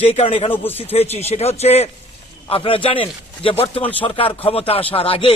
যে কারণে এখানে উপস্থিত হয়েছি সেটা হচ্ছে আপনারা জানেন যে বর্তমান সরকার ক্ষমতা আসার আগে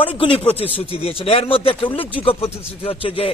অনেকগুলি প্রতিশ্রুতি দিয়েছিল। এর মধ্যে একটা উল্লেখযোগ্য প্রতিশ্রুতি হচ্ছে যে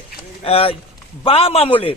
বাম আমলে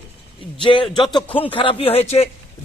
যে যত খুন খারাপি হয়েছে,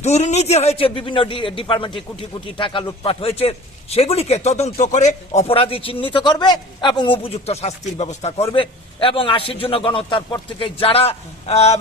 দুর্নীতি হয়েছে, বিভিন্ন ডিপার্টমেন্টে কোটি কোটি টাকা লুটপাট হয়েছে, সেগুলিকে তদন্ত করে অপরাধী চিহ্নিত করবে এবং উপযুক্ত শাস্তির ব্যবস্থা করবে এবং 80 জন গণহত্যার পর থেকে যারা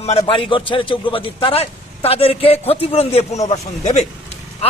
মানে বাড়িঘর ছেড়েছে উগ্রবাদী তাদেরকে ক্ষতিপূরণ দিয়ে পুনর্বাসন দেবে।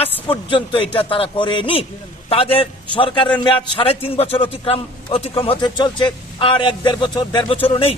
আজ পর্যন্ত এটা তারা করেনি। তাদের সরকারের মেয়াদ 3.5 বছর অতিক্রম হতে চলছে, আর 1-1.5 বছরও নেই।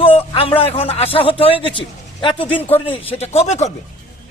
তো আমরা এখন আশাহত হয়ে গেছি, এতদিন করেনি, সেটা কবে করবে?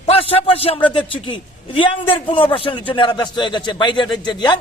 পাশাপাশি আমরা দেখছি কি রিয়াংদের পুনর্বাসনের জন্য এরা ব্যস্ত হয়ে গেছে। বাইরের রাজ্যে রিয়াং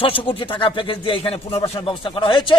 600 কোটি টাকা প্যাকেজ দিয়ে এখানে পুনর্বাসনের ব্যবস্থা করা হয়েছে।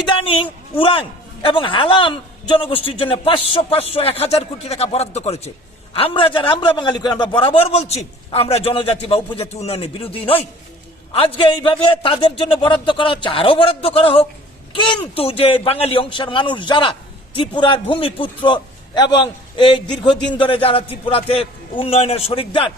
ইদানিং উরাং এবং হালাম জনগোষ্ঠীর জন্য 500-1000 কোটি টাকা বরাদ্দ করেছে। আমরা বাঙালি করে আমরা বরাবর বলছি আমরা জনজাতি বা উপজাতি উন্নয়নের বিরোধী নই। আজকে এইভাবে তাদের জন্য বরাদ্দ করা হচ্ছে, আরো বরাদ্দ করা হোক। কিন্তু যে বাঙালি অংশের মানুষ যারা ত্রিপুরার ভূমিপুত্র এবং এই দীর্ঘদিন ধরে যারা ত্রিপুরাতে উন্নয়নের শরিকদার,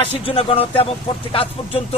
80 জনের গণহত্যা এবং প্রত্যেক আজ পর্যন্ত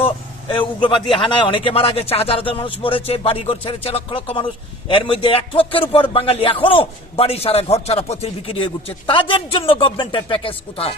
উগ্রবাদী হানায় অনেকে মারা গেছে, 1000 মানুষ মরেছে, বাড়িঘর ছেড়েছে লক্ষ লক্ষ মানুষ, এর মধ্যে 1 লক্ষের উপর বাঙালি এখনো বাড়ি ছাড়া ঘর ছাড়া পথে বিক্রি হয়ে ঘুরছে। তাদের জন্য গভর্নমেন্টের প্যাকেজ কোথায়?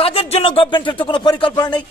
তাদের জন্য গভর্নমেন্টের তো কোনো পরিকল্পনা নেই,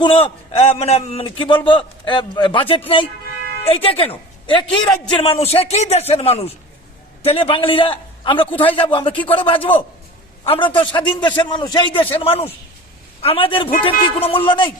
কোনো মানে কি বলবো বাজেট নেই। এইটা কেন? একই রাজ্যের মানুষ, একই দেশের মানুষ, তাহলে বাঙালিরা আমরা কোথায় যাব? আমরা কি করে বাঁচবো? আমরা তো স্বাধীন দেশের মানুষ, এই দেশের মানুষ, আমাদের ভোটের কি কোনো মূল্য নেই?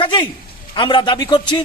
কাজেই আমরা দাবি করছি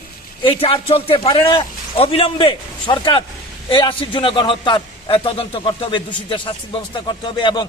এইটা আর চলতে পারে না। অবিলম্বে সরকার এই 80 জনের গণহত্যার তদন্ত করতে হবে, দোষীদের শাস্তির ব্যবস্থা করতে হবে এবং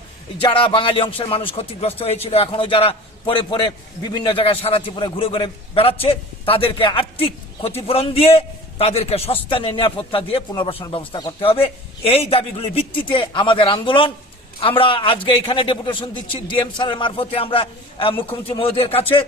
যারা বাঙালি অংশের মানুষ ক্ষতিগ্রস্ত হয়েছিল, এখনো যারা পরে পরে বিভিন্ন জায়গায় সারা ত্রিপুরা ঘুরে ঘুরে বেড়াচ্ছে, তাদেরকে আর্থিক ক্ষতিপূরণ দিয়ে তাদেরকে সস্তানে নিরাপত্তা দিয়ে পুনর্বাসনের ব্যবস্থা করতে হবে। এই দাবিগুলির ভিত্তিতে আমাদের আন্দোলন। আমরা আজকে এখানে ডেপুটেশন দিচ্ছি ডিএম স্যারের মারফতে। আমরা মুখ্যমন্ত্রী মহোদয়ের কাছে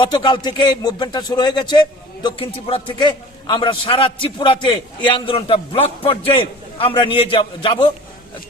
গতকাল থেকে মুভমেন্টটা শুরু হয়ে গেছে দক্ষিণ ত্রিপুরা থেকে। আমরা সারা ত্রিপুরাতে এই আন্দোলনটা ব্লক পর্যায়ে আমরা নিয়ে যাব।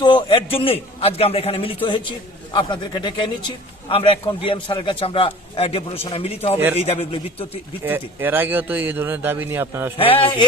তো এর জন্যই আজকে আমরা এখানে মিলিত হয়েছি, আপনাদেরকে ডেকে এনেছি। আমরা এখন ডিএম স্যারের কাছে আমরা ডেপুটেশনে মিলিত হব এই দাবিগুলো ভিত্তিতে। এর আগেও তো এই ধরনের দাবি নিয়ে আপনারা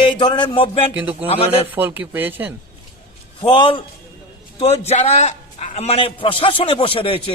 এই ধরনের মুভমেন্ট, কিন্তু কোন ধরনের ফল কি পেয়েছেন? ফল তো যারা মানে প্রশাসনে বসে রয়েছে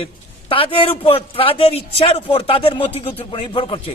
তাদের উপর, তাদের ইচ্ছার উপর, তাদের মতিগতির উপর নির্ভর করছে।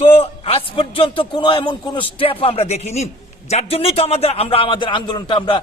তো আজ পর্যন্ত এমন কোন স্টেপ আমরা দেখিনি, যার জন্যই তো আমাদের আন্দোলনটা আমরা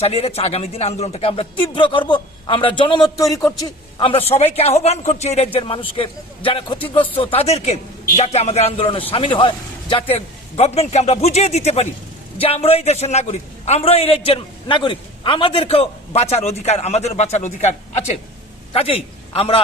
চালিয়ে যাচ্ছি। আগামী দিন আন্দোলনটাকে আমরা তীব্র করব। আমরা জনমত তৈরি করছি, আমরা সবাইকে আহ্বান করছি এই রাজ্যের মানুষকে যারা ক্ষতিগ্রস্ত তাদেরকে যাতে আমাদের আন্দোলনে সামিল হয়, যাতে গভর্নমেন্টকে আমরা বুঝিয়ে দিতে পারি যে আমরা এই দেশের নাগরিক, আমরা এই রাজ্যের নাগরিক, আমাদেরকেও বাঁচার অধিকার, আমাদের বাঁচার অধিকার আছে। কাজেই আমরা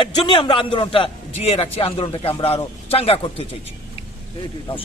এর জন্যই আমরা আন্দোলনটা জিয়ে রাখছি, আন্দোলনটাকে আমরা আরো চাঙ্গা করতে চাইছি।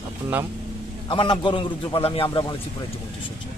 আপনার নাম? আমার নাম গৌরঙ্গ রুদ্রপাল, আমি আমরা বাংলি ত্রিপুরা যুবমন্ত্রী সচিব।